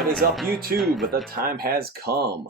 What is up, YouTube? The time has come.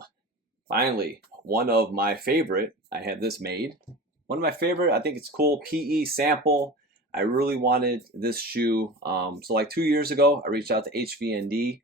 Finally, one of my favorite, I had this made. One of my favorite, I think it's cool, PE sample. I really wanted this shoe. So like 2 years ago, I reached out to HVND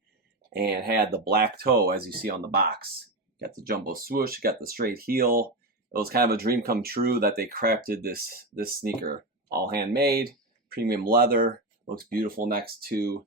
and had the black toe, as you see on the box. Got the jumbo swoosh, got the straight heel. It was kind of a dream come true that they crafted this sneaker. All handmade, premium leather, looks beautiful next to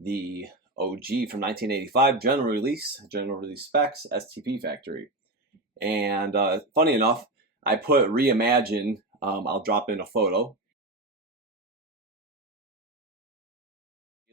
the OG from 1985, general release specs, STP factory. And funny enough, I put reimagined. I'll drop in a photo.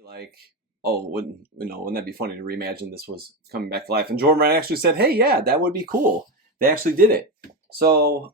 Like, oh, wouldn't that be funny to reimagine this was coming back to life? And Jordan Brand actually said, hey, yeah, that would be cool. They actually did it. So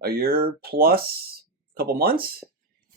a year plus, a couple months,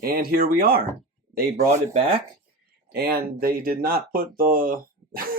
and here we are. They brought it back, and they did not put the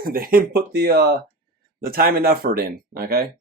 they didn't put the time and effort in. Okay,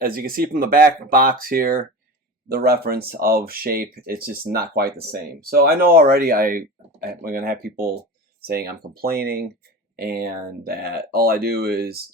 as you can see from the back box here, the reference of shape, it's just not quite the same. So I know already I'm gonna have people saying I'm complaining and that all I do is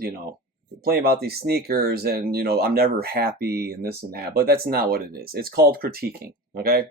complain about these sneakers and I'm never happy and this and that, but that's not what it is. It's called critiquing. Okay,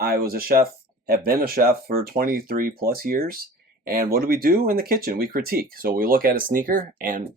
I was a chef, have been a chef for 23 plus years, and what do we do in the kitchen? We critique. So we look at a sneaker and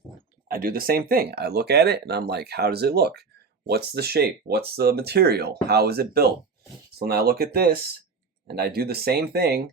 I do the same thing. I look at it and I'm like, how does it look? What's the shape? What's the material? How is it built? So now I look at this and I do the same thing,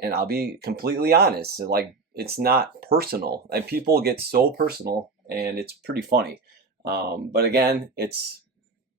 and I'll be completely honest. Like, it's not personal, and people get so personal, and it's pretty funny. But again, it's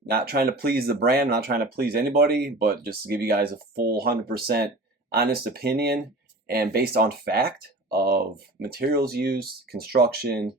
not trying to please the brand, not trying to please anybody, but just to give you guys a full 100% honest opinion and based on fact of materials used, construction,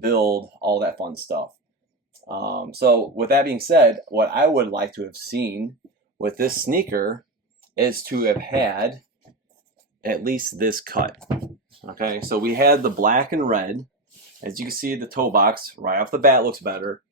build, all that fun stuff. So with that being said, what I would like to have seen with this sneaker is to have had at least this cut. Okay, so we had the black and red. As you can see, the toe box right off the bat looks better.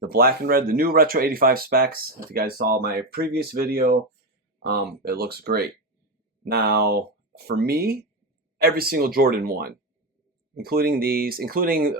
The black and red, the new Retro 85 specs. If you guys saw my previous video, it looks great. Now, for me, every single Jordan 1, including these, including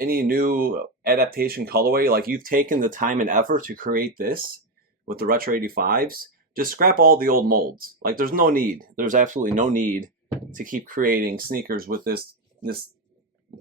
any new adaptation colorway, like you've taken the time and effort to create this with the Retro 85s, just scrap all the old molds. Like, there's no need. There's absolutely no need to keep creating sneakers with this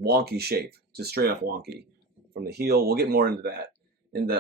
wonky shape, just straight up wonky. From the heel, we'll get more into that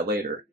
later.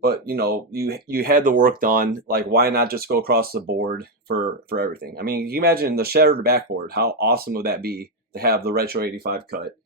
But you had the work done. Like, why not just go across the board for everything? I mean, you imagine the shattered backboard. How awesome would that be to have the Retro 85 cut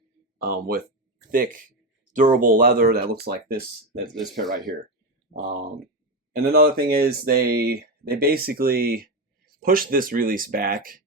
with thick, durable leather that looks like this pair right here. And another thing is they basically pushed this release back,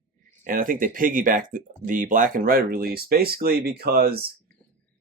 and I think they piggybacked the black and red release basically because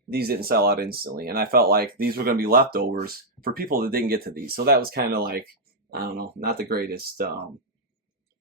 these didn't sell out instantly, and I felt like these were going to be leftovers for people that didn't get to these. So that was kind of like, I don't know, not the greatest. I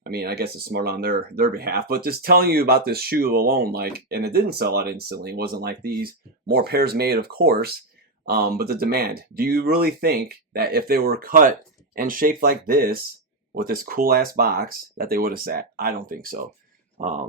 mean, I guess it's smart on their behalf, but just telling you about this shoe alone, like, and it didn't sell out instantly. It wasn't like these, more pairs made, of course, but the demand. Do you really think that if they were cut and shaped like this with this cool ass box that they would have sat? I don't think so.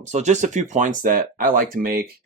So just a few points that I like to make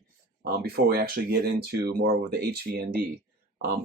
before we actually get into more with the HVND.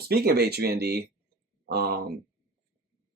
Speaking of HVND,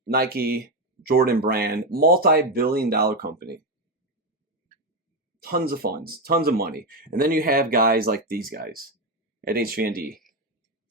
Nike, Jordan Brand, multi-billion-dollar company. Tons of funds, tons of money. And then you have guys like these guys at HVND.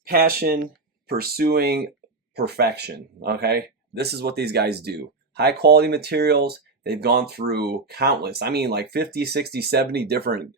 Passion, pursuing perfection, okay? This is what these guys do. High quality materials. They've gone through countless, I mean like 50, 60, 70 different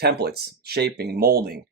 templates, shaping, molding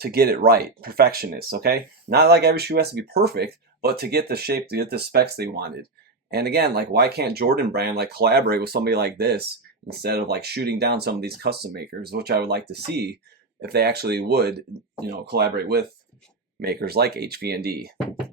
to get it right. Perfectionists, okay? Not like every shoe has to be perfect, but to get the shape, to get the specs they wanted. And again, like, why can't Jordan Brand like collaborate with somebody like this instead of like shooting down some of these custom makers, which I would like to see if they actually would, collaborate with makers like HVND,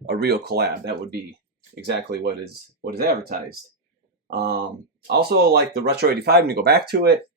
a real collab. That would be exactly what is advertised. Also, like the Retro 85, when you go back to it,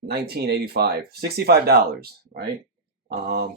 1985, $65, right?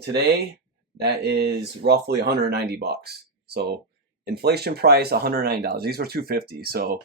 Today, that is roughly 190 bucks. So inflation price, $190. These were $250. So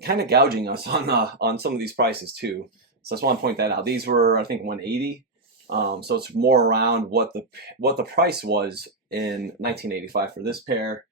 kind of gouging us on some of these prices too. So I just want to point that out. These were, I think, 180. So it's more around what the price was in 1985 for this pair.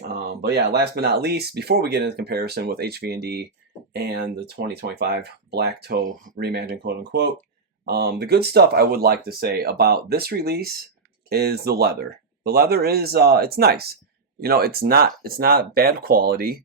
But yeah, last but not least, before we get into comparison with HVND and the 2025 Black Toe Reimagined, quote unquote, the good stuff I would like to say about this release is the leather. The leather is it's nice. You know, it's not bad quality.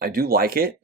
I do like it.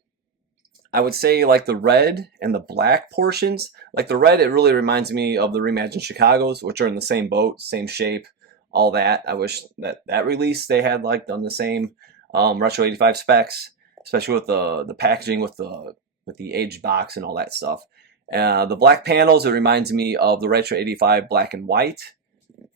I would say like the red and the black portions. Like the red, it really reminds me of the Reimagined Chicago's, which are in the same boat, same shape, all that. I wish that release they had like done the same Retro 85 specs, especially with the packaging with the aged box and all that stuff. The black panels, it reminds me of the Retro 85 black and white,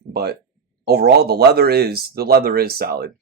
but overall the leather is solid.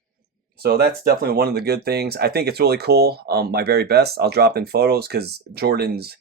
So that's definitely one of the good things. I think it's really cool. My very best, I'll drop in photos because Jordan's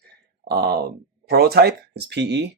prototype, his PE,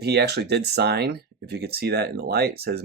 he actually did sign. If you could see that in the light, it says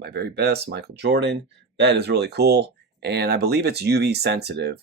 my very best, Michael Jordan. That is really cool. And I believe it's UV sensitive.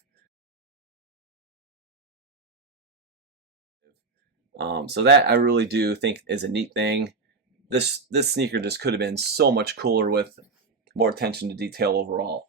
So that I really do think is a neat thing. This sneaker just could have been so much cooler with more attention to detail overall.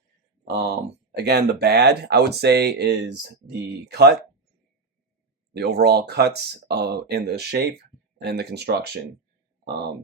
Again, the bad I would say is the cut, the overall cuts in the shape and the construction.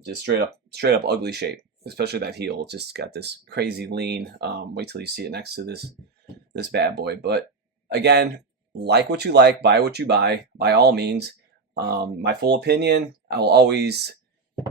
Just straight up ugly shape, especially that heel. It's just got this crazy lean. Wait till you see it next to this bad boy. But again, like what you like, buy what you buy, by all means. My full opinion, I will always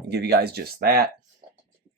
give you guys just that.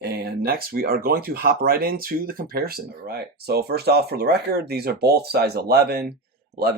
And next we are going to hop right into the comparison. All right, so first off, for the record, these are both size 11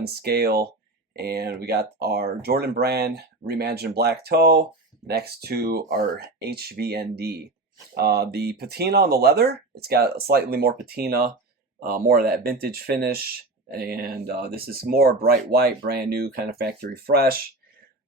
scale, and we got our Jordan brand Reimagined Black Toe next to our HVND. The patina on the leather, it's got slightly more patina, more of that vintage finish, and this is more bright white, brand new, kind of factory fresh.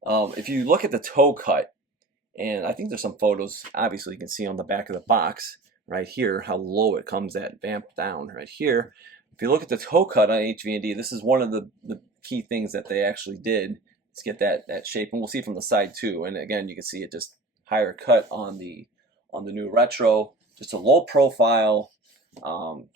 If you look at the toe cut, and I think there's some photos, obviously you can see on the back of the box right here how low it comes at vamped down right here. If you look at the toe cut on HVND, this is one of the key things that they actually did is get that shape, and we'll see from the side too. And again, you can see it just higher cut on the new retro, just a low profile,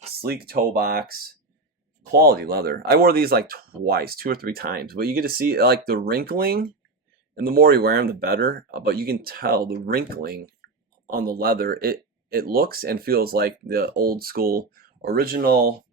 sleek toe box, quality leather. I wore these like twice, 2 or 3 times, but you get to see like the wrinkling. And the more you wear them, the better. But you can tell the wrinkling on the leather. It looks and feels like the old school, original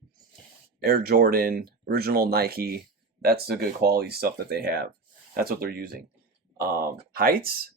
Air Jordan, original Nike. That's the good quality stuff that they have. That's what they're using. Heights,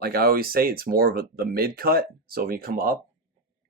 like I always say, it's more of the mid cut. So when you come up,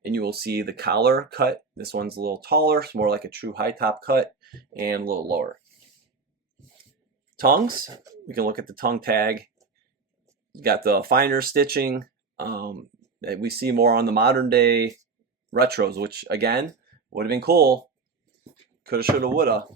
and you will see the collar cut. This one's a little taller. It's more like a true high top cut, and a little lower. Tongues, we can look at the tongue tag. You got the finer stitching that we see more on the modern day retros, which again would have been cool. Coulda, shoulda, woulda.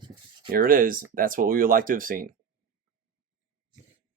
Here it is. That's what we would like to have seen.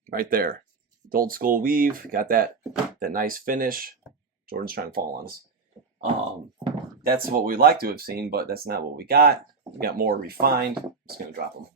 Right there. The old school weave, got that nice finish. Jordan's trying to fall on us. That's what we'd like to have seen, but that's not what we got. We got more refined. I'm just gonna drop them.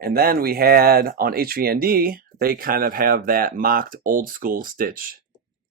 And then we had on HVND, they kind of have that mocked old school stitch.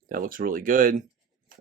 That looks really good.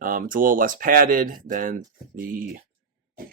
It's a little less padded than the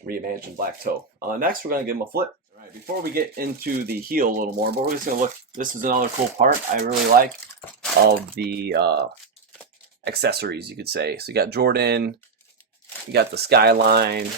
Reimagined Black Toe. Next, we're going to give them a flip. All right, before we get into the heel a little more, but we're just going to look. This is another cool part I really like of the accessories, you could say. So you got Jordan, you got the skyline.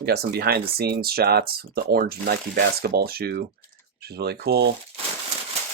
We got some behind the scenes shots with the orange Nike basketball shoe, which is really cool.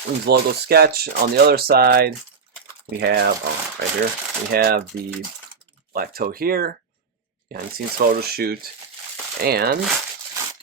Wings logo sketch. On the other side, we have, right here, we have the Black Toe here, behind the scenes photo shoot, and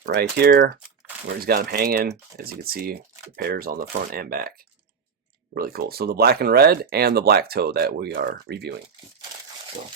right here, where he's got him hanging, as you can see, the pairs on the front and back. Really cool. So the black and red and the Black Toe that we are reviewing. So,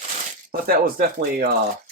but that was definitely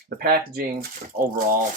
the packaging overall,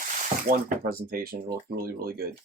wonderful presentation, really, really good.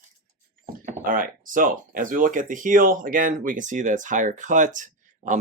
All right, so as we look at the heel, again, we can see that it's higher cut.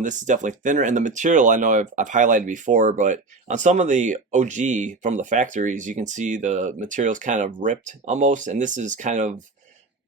This is definitely thinner, and the material I know I've highlighted before, but on some of the OG from the factories, you can see the material's kind of ripped almost, and this is kind of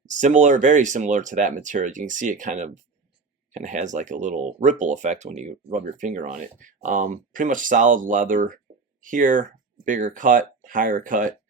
Similar, very similar to that material. You can see it kind of has like a little ripple effect when you rub your finger on it. Pretty much solid leather here, bigger cut, higher cut.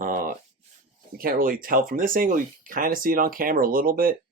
You can't really tell from this angle. You can kind of see it on camera a little bit,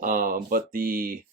but the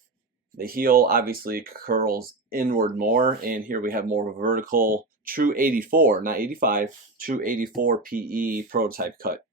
heel obviously curls inward more, and here we have more of a vertical, true 84, not 85, true 84 PE prototype cut.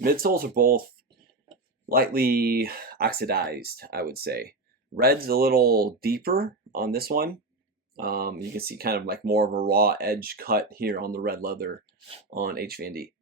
Midsoles are both lightly oxidized, I would say. Red's a little deeper on this one. You can see kind of like more of a raw edge cut here on the red leather on HVND.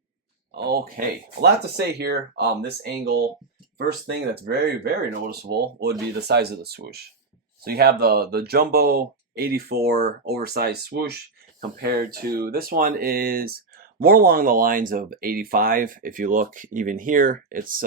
Okay, a lot to say here. This angle, first thing that's very, very noticeable would be the size of the swoosh. So you have the jumbo 84 oversized swoosh compared to this one is more along the lines of 85. If you look even here, it's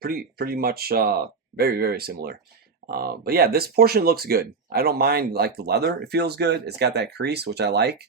pretty much very, very similar. But yeah, this portion looks good. I don't mind like the leather. It feels good. It's got that crease, which I like.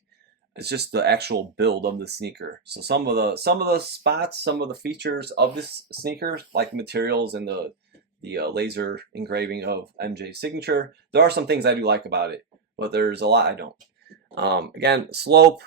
It's just the actual build of the sneaker. So some of the spots, some of the features of this sneaker, like materials and the laser engraving of MJ's signature, there are some things I do like about it, but there's a lot I don't. Again, slope,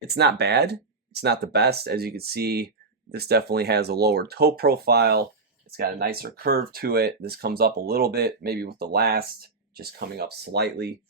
it's not bad. It's not the best. As you can see, this definitely has a lower toe profile. It's got a nicer curve to it. This comes up a little bit, maybe with the last just coming up slightly.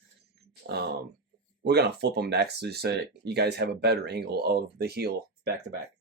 We're gonna flip them next so you guys have a better angle of the heel back to back.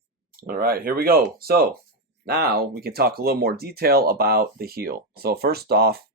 All right, here we go. So now we can talk a little more detail about the heel. So first off,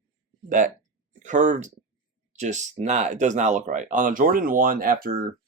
that curved it does not look right. On a Jordan 1, after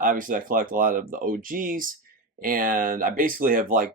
obviously I collect a lot of the OGs, and I basically have like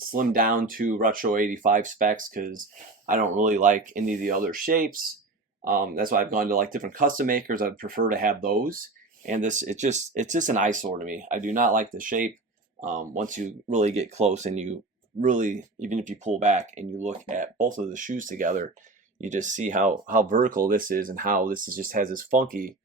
slimmed down to retro 85 specs because I don't really like any of the other shapes. That's why I've gone to like different custom makers. I'd prefer to have those. And it's just an eyesore to me. I do not like the shape. Once you really get close and you really, even if you pull back and you look at both of the shoes together, you just see how vertical this is and how this just has this funky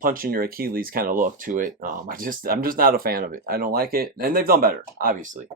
punching your Achilles kind of look to it. I'm just not a fan of it. I don't like it. And they've done better, obviously.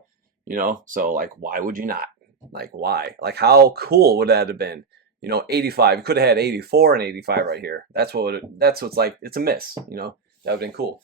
You know, so like, why would you not? Like, why? Like, how cool would that have been? You know, 85. You could have had 84 and 85 right here. That's what's like. It's a miss. You know, that would have been cool.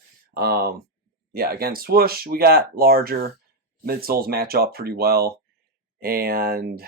Yeah. Again, swoosh. We got larger. Midsoles match up pretty well. And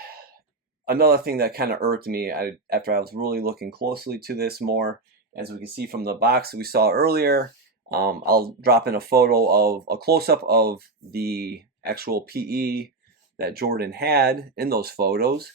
another thing that kind of irked me after I was really looking closely to this more, as we can see from the box that we saw earlier. I'll drop in a photo of a close-up of the actual PE that Jordan had in those photos.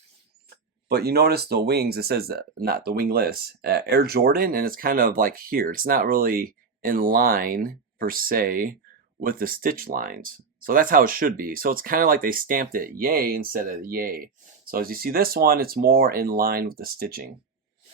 But you notice the wings, it says not the wingless, Air Jordan, and it's kind of like here. It's not really in line per se with the stitch lines. So that's how it should be. So it's kind of like they stamped it yay instead of yay. So as you see this one, it's more in line with the stitching.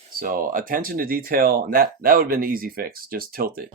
So attention to detail, and that would have been an easy fix. Just tilt it.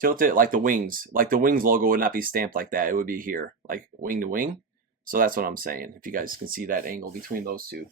Tilt it like the wings. Like the wings logo would not be stamped like that. It would be here, like wing to wing. So that's what I'm saying, if you guys can see that angle between those two.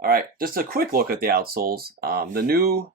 All right, just a quick look at the outsoles. The new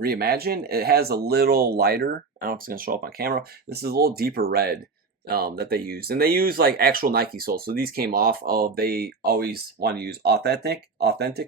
reimagined, it has a little lighter. I don't know if it's going to show up on camera. This is a little deeper red that they use. And they use like actual Nike soles. So these came off of, they always want to use authentic,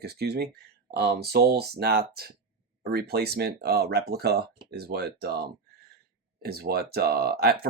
excuse me, soles, not a replacement. Replica is what from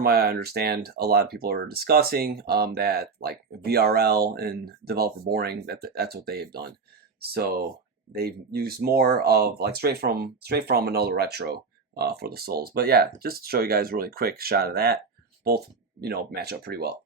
what I understand, a lot of people are discussing, that like VRL and Developer Boring, that's what they've done. So they've used more of like straight from another retro for the soles. But yeah, just to show you guys a really quick shot of that, both, you know, match up pretty well.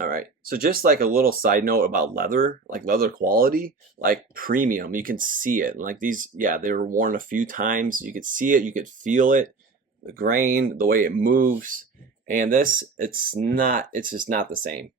All right, so just like a little side note about leather, like leather quality, like premium, you can see it. Like these, yeah, they were worn a few times. You could see it, you could feel it, the grain, the way it moves. And this, it's just not the same.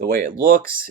The way it looks,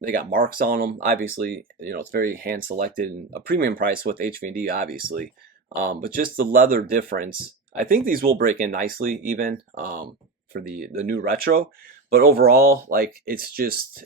they got marks on them. Obviously, you know, it's very hand selected and a premium price with HVND, obviously. But just the leather difference, I think these will break in nicely even for the new retro. But overall, like it's just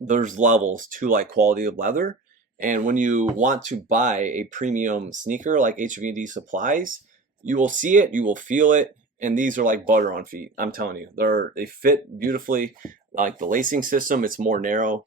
there's levels to like quality of leather. And when you want to buy a premium sneaker like HVND supplies, you will see it, you will feel it, and these are like butter on feet. I'm telling you, they fit beautifully. Like the lacing system, it's more narrow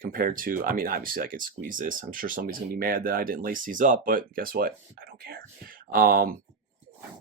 compared to, I mean, obviously I could squeeze this. I'm sure somebody's gonna be mad that I didn't lace these up, but guess what? I don't care.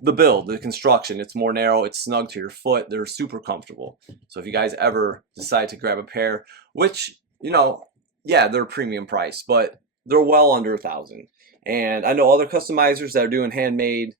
The build, the construction, it's more narrow, it's snug to your foot, they're super comfortable. So if you guys ever decide to grab a pair, which, you know, yeah, they're premium price, but they're well under $1,000. And I know other customizers that are doing handmade,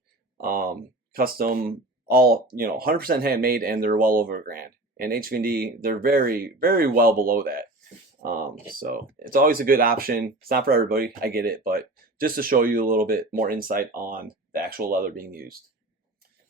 custom, all, you know, 100% handmade, and they're well over $1,000. And HVND, they're very, very well below that. So it's always a good option. It's not for everybody, I get it, but just to show you a little bit more insight on the actual leather being used.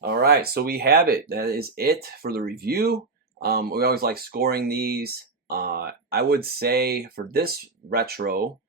All right, so we have it. That is it for the review. We always like scoring these. I would say for this retro,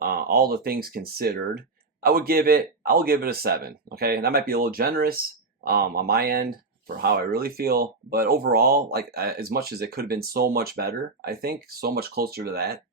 all the things considered, I'll give it a 7. Okay, and that might be a little generous on my end for how I really feel, but overall, like as much as it could have been so much better, I think so much closer to that.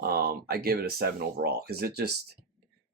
I give it a 7 overall because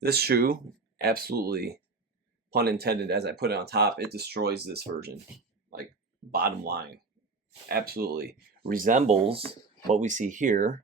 this shoe absolutely, pun intended, as I put it on top, it destroys this version. Like, bottom line, absolutely resembles what we see here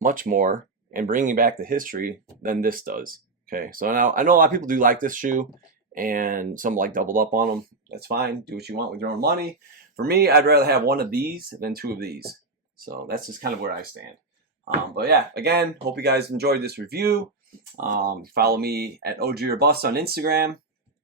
much more, and bringing back the history than this does. Okay, so now I know a lot of people do like this shoe, and some like doubled up on them. That's fine. Do what you want with your own money. For me, I'd rather have one of these than 2 of these. So that's just kind of where I stand. But yeah, again, hope you guys enjoyed this review. Follow me at OG or Bust on Instagram.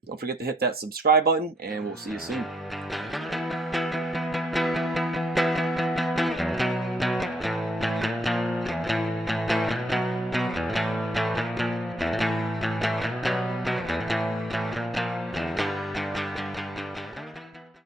Don't forget to hit that subscribe button, and we'll see you soon.